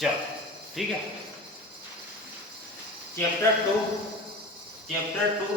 चलो ठीक है। चैप्टर टू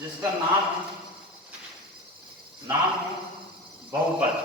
जिसका नाम है बहुपद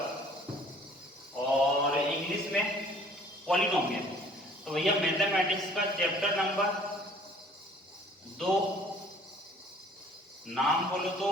और इंग्लिश में पॉलिनोमियल। तो भैया मैथमेटिक्स का चैप्टर नंबर 2, नाम बोलो तो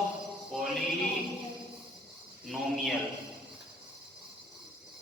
पॉलिनोमियल,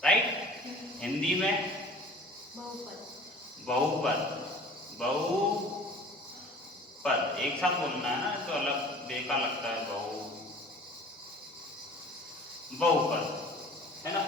राइट। हिंदी में बहुपद। बहुपद एक साथ बोलना है ना, तो अलग बेकार लगता है। बहुपद है ना।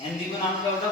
हिंदी का नाम क्या होता?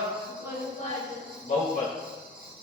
बहुपद।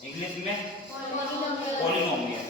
इंग्लिश में पॉलिनोमियल।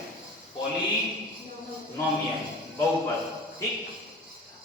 बहुपद, ठीक।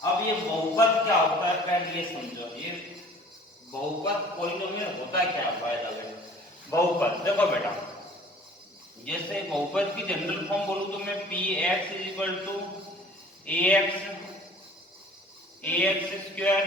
अब ये बहुपद क्या होता है पहले ये समझो। ये बहुपद पॉलिनोमियल होता क्या है? बहुपद देखो बेटा, जैसे बहुपद की जनरल फॉर्म बोलूं तो मैं P X is equal to A X square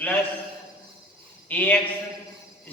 plus A X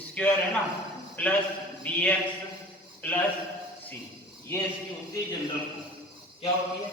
square है ना, plus B X plus C. ये इसकी होती है जनरल फॉर्म। क्या होती है?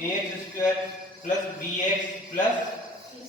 A X square plus B X plus,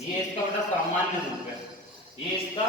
ये इसका बेटा सामान्य रूप है। ये इसका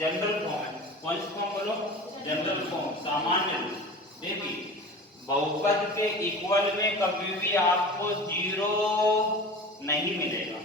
जनरल फॉर्म है। कौन सी फॉर्म बोलो? जनरल फॉर्म, सामान्य रूप। देखिए बहुपद के इक्वल में कभी भी आपको 0 नहीं मिलेगा।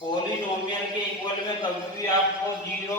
पॉलिनोमियल के इक्वल में कभी भी आपको 0,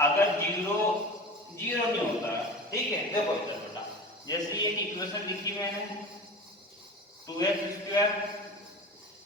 अगर 0 नहीं होता है, ठीक है। देखो इधर बेटा, जैसे ये इक्वेशन लिखी मैंने 2x स्क्वायर,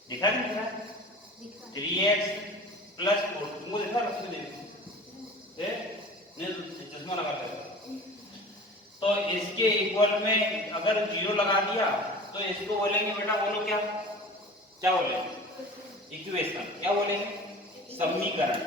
दिखा नहीं दिखा? 3x प्लस 4, तुमको देखा? रखते चश्मा लगा कर। तो इसके इक्वल में अगर 0 लगा दिया तो इसको बोलेंगे बेटा, बोलो क्या बोलेंगे? इक्वेशन। क्या बोलेंगे? समीकरण।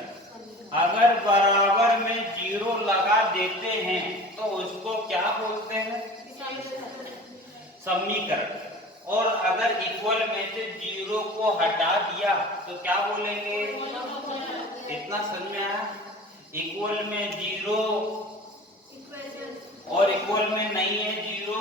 अगर बराबर में 0 लगा देते हैं तो उसको क्या बोलते हैं? समीकरण। और अगर इक्वल में से 0 को हटा दिया तो क्या बोलेंगे? इतना समझ में आया? इक्वल में 0 और इक्वल में नहीं है 0,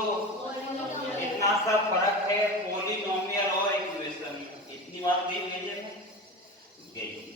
इतना सा फर्क है पॉलिनोमियल और इक्वेशन। इतनी बात देख लीजिए।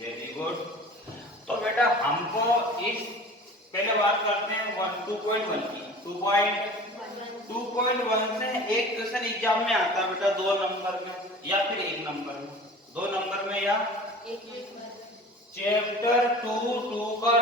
Very good. तो बेटा हमको इस पहले बात करते हैं 2.1 की। 2.1 से एक क्वेश्चन एग्जाम में आता है बेटा 2 नंबर में या फिर 1 नंबर में। 2 नंबर में या चैप्टर 2 का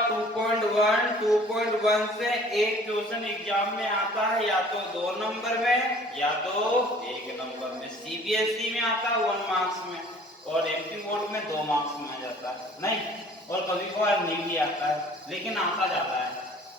2.1 से एक क्वेश्चन एग्जाम में आता है, या तो 2 नंबर में या तो 1 नंबर में। सीबीएसई में आता है 1 मार्क्स में और एमपी बोर्ड में 2 मार्क्स में आ जाता है। नहीं, और कभी कभार नहीं भी आता है, लेकिन आता जाता है।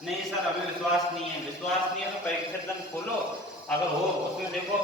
नहीं सर हमें विश्वास नहीं है तो परीक्षा दिन खोलो, अगर हो उसमें देखो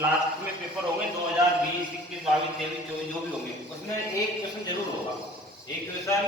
लास्ट में पेपर होंगे 2020, 21, 22, 23, 24 जो भी होंगे, उसमें एक क्वेश्चन जरूर होगा। एक क्वेश्चन,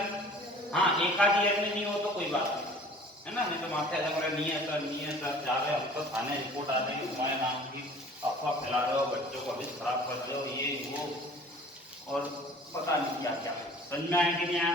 हाँ, एक आध ईयर में नहीं हो तो कोई बात नहीं है ना। नहीं तो माथे ऐसा बोला नहीं है सर जा रहे हम तो थाने रिपोर्ट आ जाएगी, तुम्हारे नाम की अफवाह फैला रहे हो, बच्चों को अभी खराब कर रहे हो, ये वो, और पता नहीं क्या क्या। समझ में आया कि नहीं आया?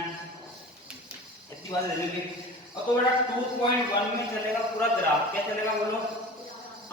इतनी बात देखेंगे। अब तो बेटा 2.1 में चलेगा पूरा ग्राफ। क्या चलेगा बोलो?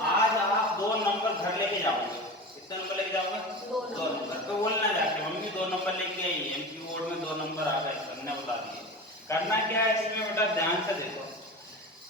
आज आप 2 नंबर घर लेके जाओगे। कितने नंबर लेके जाओगे? 2 नंबर। तो बोलना जाके मम्मी 2 नंबर लेके आई, एमपी बोर्ड में 2 नंबर आ गए, करने बता दिए। करना क्या है इसमें बेटा, ध्यान से देखो।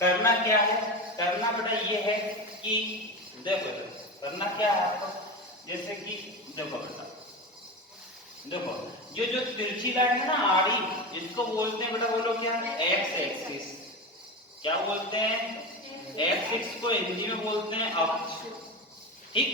करना क्या है? करना बेटा ये है कि देखो करना क्या है आपको, जैसे कि देखो बेटा, देखो ये जो तिरछी लाइन है ना आड़ी, इसको बोलते हैं बेटा, बोलो क्या? X axis. क्या बोलते हैं? एक्स एक्सिस को हिंदी में बोलते हैं अक्ष, ठीक।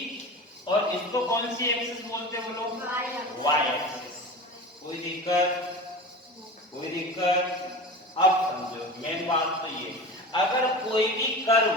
और इसको कौन सी एक्सिस बोलते हैं बोलो? Y axis. कोई दिक्कत? अब समझो मेन बात तो ये, अगर कोई भी कर्व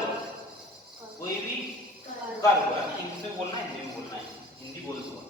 है, इंग्लिश में बोलना है हिंदी में बोलना है? हिंदी बोल दो।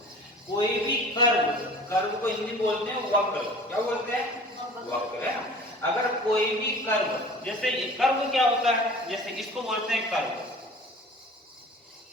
कोई भी कर्व को हिंदी बोलते हैं वक्र। क्या बोलते हैं? वक्र है। अगर कोई भी कर्व, जैसे कर्व क्या होता है, जैसे इसको बोलते हैं कर्व।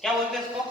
क्या बोलते हैं इसको?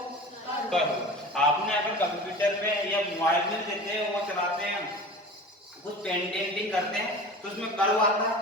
कर्व। आपने अगर कंप्यूटर में या मोबाइल में देते हैं वो चलाते हैं कुछ पेंटिंग करते हैं तो उसमें कर्व आता है,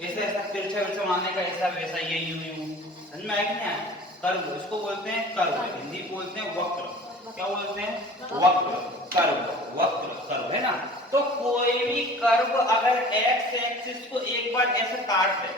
ऐसा ऐसा तिरछा विरछा मारने का, ऐसा वैसा, ये यूं यूं, समझ में आया कि नहीं आया? कर्व, इसको बोलते हैं कर्व, हिंदी बोलते हैं वक्र। क्या बोलते हैं? वक्र, कर्व, वक्र, कर्व, है ना। तो कोई भी कर्व अगर एक्स एक्सिस को एक बार ऐसे काट दे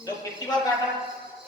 तो कितनी बार काटा?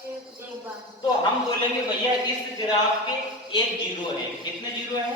एक बार। तो हम बोलेंगे भैया इस ग्राफ के एक जीरो है। कितने जीरो है?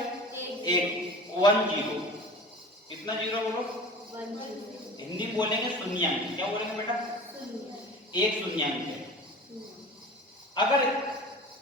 एक, 1 जीरो। कितना जीरो बोलो? 1 जीरो। हिंदी बोलेंगे शून्यांक। क्या बोलेंगे बेटा? एक शून्यांक है। अगर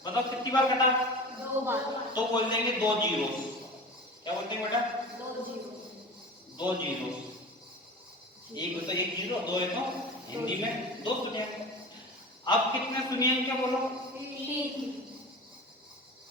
मतलब कितनी बार कटा? 2 बार। तो बोल देंगे 2 जीरो। क्या बोलते हैं बेटा? 2 जीरो। 2 जीरो। एक तो एक जीरो, दो है तो हिंदी में 2 शून्यांक। अब कितने शून्यांक है बोलो? 3।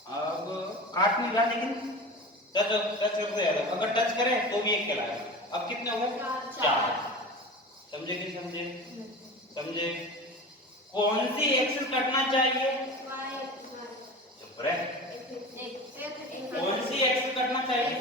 अब काट नहीं रहा लेकिन टच करते हैं, अगर टच करें तो भी एक कहलाएगा। अब कितने हो गए? 4। समझे कि समझे? समझे? कौन सी एक्सिस कटना चाहिए? चुप रहे। कौन सी एक्सिस कटना चाहिए?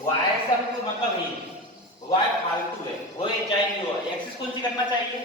वाई से हमको मतलब नहीं, वाई फालतू है, वो चाहे नहीं हो। एक्सिस कौन सी करना चाहिए?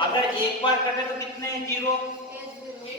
अगर एक बार कटे तो कितने जीरो?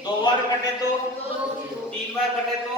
2 बार कटे तो 3 बार कटे तो।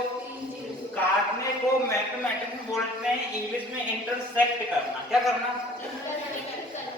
काटने को मैथमेटिक्स में बोलते हैं इंग्लिश में इंटरसेक्ट करना। क्या करना?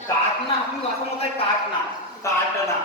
काटना अपनी भाषा में होता है काटना, काटना।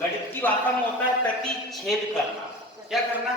गणित की भाषा में होता है प्रतिच्छेद करना। क्या करना?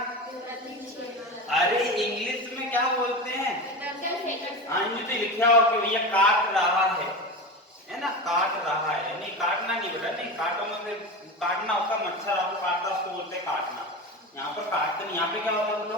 अरे इंग्लिश में क्या बोलते हैं? हाँ, इंग्लिश में लिखा हो कि भैया काट रहा है ना, काट रहा है। नहीं काटना नहीं बेटा, नहीं काटो मतलब काटना होता मच्छर आपको काटता उसको बोलते हैं काटना। यहाँ पर काटते नहीं, यहाँ पे क्या होता है बोलो?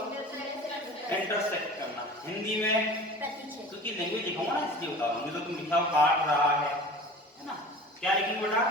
इंटरसेक्ट करना। हिंदी में क्योंकि लैंग्वेज लिखाऊंगा ना इसलिए बता रहा हूँ। तो तुम लिखा हो काट रहा है ना, क्या लिखेंगे बेटा?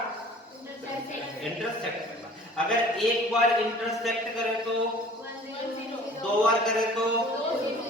इंटरसेक्ट करना। अगर एक बार इंटरसेक्ट करे तो, 2 बार करे तो,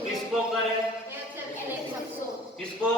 किसको करे? किसको?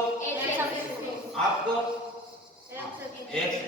आपको? एक्स।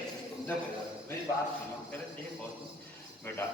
मेरी बात सुनो पहले, देखो बेटा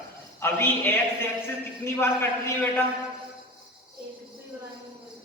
अभी एक्स एक्सिस कितनी बार कट रही है बेटा?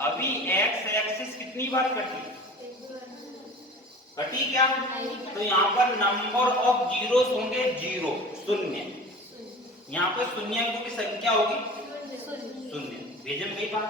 अभी एक्स एक्सिस कितनी बार कटी? कटी क्या? तो यहाँ पर नंबर ऑफ जीरोस होंगे 0, शून्य। यहाँ पर शून्यांकों की संख्या होगी शून्य। भेजे में कई बात?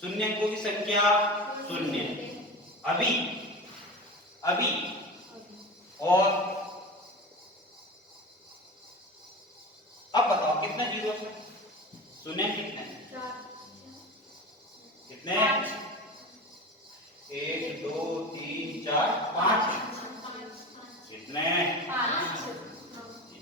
शून्यांकों की संख्या शून्य। अभी अभी और अब बताओ कितने जीरो है? शून्य कितने? कितने? 1 2 3 4 5। कितने? 5।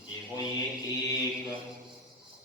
देखो ये 1,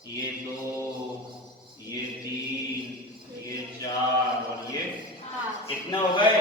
ये 2, ये 3, ये 4 और ये 5। कितने हो गए?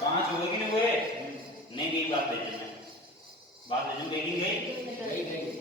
5 हो गए कि नहीं हुए? नहीं गई बात भेजने में, बात भेजने गई नहीं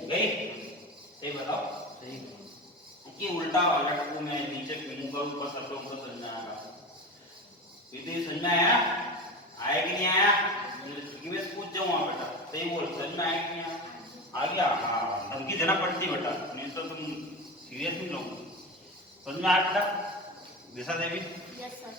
गई? सही बताओ। सही कि उल्टा लटकू में नीचे मुंह पर ऊपर सब लोग को समझ में आएगा। इतनी समझ में आया? आया कि नहीं आया? कि मैं पूछ जाऊंगा बेटा, सही बोल, समझ में आया कि नहीं आया? आ गया? हाँ, धमकी देना पड़ती बेटा, नहीं तो तुम सीरियस नहीं लोगे। समझ में आया बेटा? दिशा देवी? Yes sir.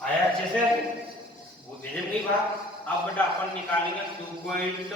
आया अच्छे से? वो भेजे गई बात। अब बेटा अपन निकालेंगे 2.1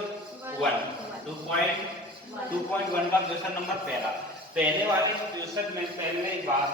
का क्वेश्चन नंबर पहला। पहले वाले क्वेश्चन में पहले ही बात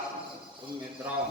तुम मित्रों,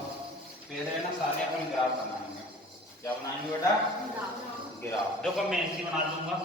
पहले ना सारे अपन ग्राफ बनाएंगे। क्या बनाएंगे बेटा? ग्राफ। देखो मैं ऐसे बना दूंगा,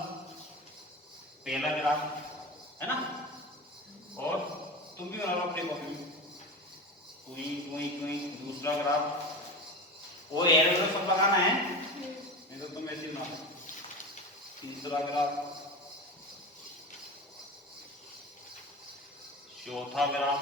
पहला ग्राफ है ना, और तुम भी बना लो अपनी कॉपी में। कोई दूसरा ग्राफ, वो एरो सब लगाना है, नहीं तो तुम ऐसे बना। तीसरा ग्राफ, चौथा ग्राफ।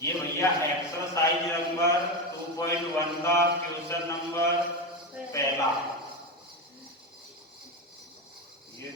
ये भैया एक्सरसाइज नंबर 2.1 का क्वेश्चन नंबर पहला। ये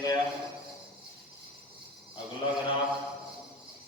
गया। अगला ग्राफ,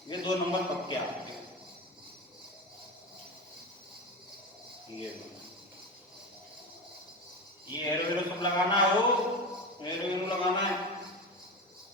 ये 2 नंबर पक्के आते हैं। ये एरो सब लगाना हो, एरो लगाना है।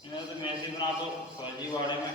तो मैसेज बना दो फर्जीवाड़े में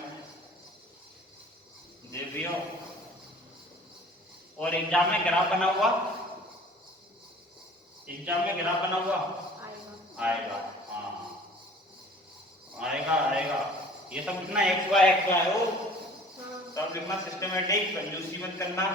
दे दियो। और एग्जाम में ग्राफ बना हुआ, एग्जाम में ग्राफ बना हुआ आएगा। आएगा। हाँ आएगा आएगा। ये सब लिखना एक्स वाई हो, हाँ। सब लिखना सिस्टमेटिक, कंजूसी मत करना।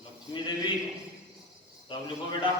लक्ष्मी देवी सब लिखो बेटा।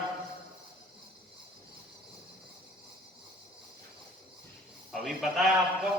अभी पता है आपको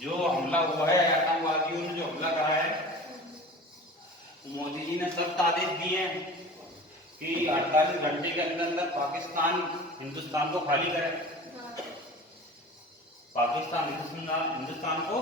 जो हमला हुआ है, आतंकवादियों ने जो हमला करा है, मोदी जी ने सब आदेश दिए हैं कि 48 घंटे के अंदर अंदर पाकिस्तान हिंदुस्तान को खाली करे। पाकिस्तान हिंदुस्तान को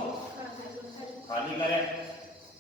खाली करे।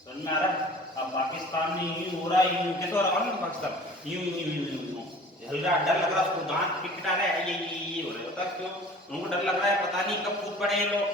समझ में आ रहा है? अब पाकिस्तान में यूं हो रहा है, यूं कैसे हो रहा है ना पाकिस्तान, यूं यूं यूं यूं हिल रहा, डर लग रहा है उसको, दांत पिटपिटा रहे हैं, ये हो रहा है। होता क्यों? उनको डर लग रहा है, पता नहीं कब कूद पड़े ये लोग।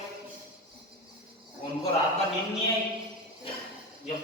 उनको रात भर नींद नहीं आई जब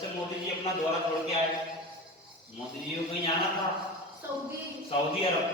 से मोदी जी अपना दौरा छोड़ के आए। मोदी जी को कहीं आना था सऊदी अरब,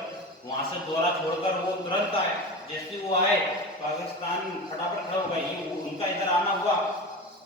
वहां से दौरा छोड़कर वो तुरंत आए। जैसे वो आए पाकिस्तान फटाफट खड़ा हो गया। ये उनका इधर आना हुआ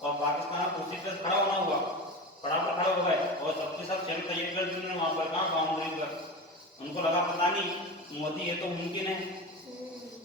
और पाकिस्तान कुर्सी पर खड़ा होना हुआ, फटाफट खड़े हो गए और सबके सब चल तैयार कर दी वहां पर। कहाँ बाउंड्री पर उनको लगा पता नहीं मोदी ये तो मुमकिन है,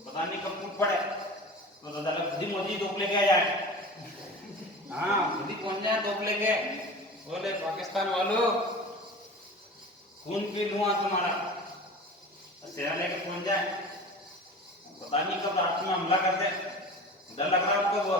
पता नहीं कब टूट पड़े, तो दादा खुद ही मोदी धोख लेके आ जाए। हाँ खुद ही पहुंच जाए धोख लेके, बोले पाकिस्तान वालों खून पी लूंगा तुम्हारा, सेना लेके पहुंच जाए। पता नहीं कब रात में हमला कर दे, डर लग रहा है आपको। वो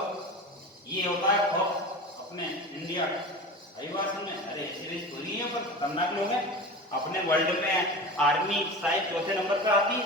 ये होता है खौफ अपने इंडिया। आई बात समझे? अरे ऐसी रेस थोड़ी है, पर खतरनाक लोग हैं। अपने वर्ल्ड में आर्मी शायद चौथे नंबर पर आती है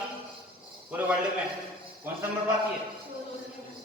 पूरे वर्ल्ड में। कौन सा नंबर पर आती है?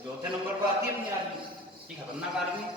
चौथे नंबर पर आती है अपनी आर्मी। ये खतरनाक आर्मी है।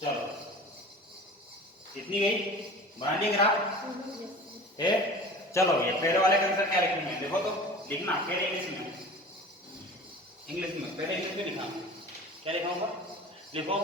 चलो कितनी गई? बना दिए ग्राफ है। चलो ये पहले वाले का आंसर क्या लिखेंगे देखो तो, लिखना पहले इंग्लिश में, पहले इंग्लिश में लिखना। क्या लिखा होगा? लिखो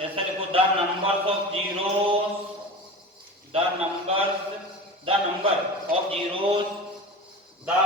ऐसा लिखो, the number of zeros, the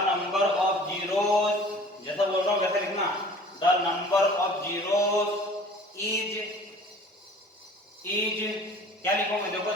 number of zeros, जैसा बोल रहा हूँ वैसे लिखना। The number of zeros is क्या लिखोगे देखो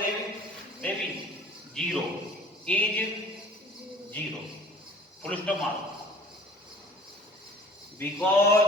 Devi zero, is zero, full stop मारो। बिकॉज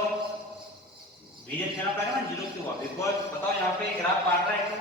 बीजे कहना पड़ेगा ना, जीरो क्यों हुआ? बिकॉज बताओ यहाँ पे ग्राफ काट रहा है क्या?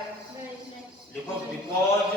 लिखो बिकॉज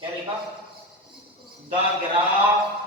क्या लिखा? The graph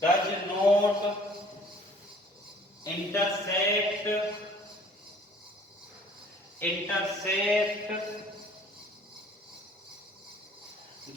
does not intersect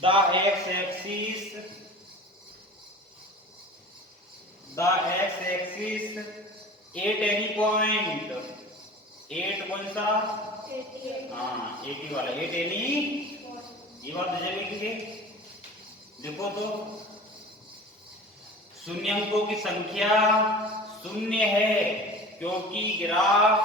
the x-axis at any point। 8 कौन सा? हाँ 80 वाला, 8 एनी। ये बात समझ में की? देखो तो शून्यंकों की संख्या शून्य है, क्योंकि ग्राफ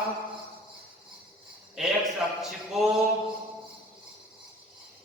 एक्स अक्ष को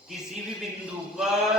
किसी भी बिंदु पर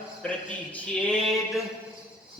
प्रतिच्छेद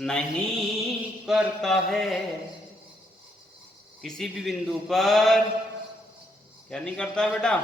नहीं करता है। किसी भी बिंदु पर क्या नहीं करता बेटा?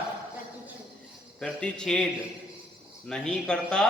प्रतिच्छेद नहीं करता।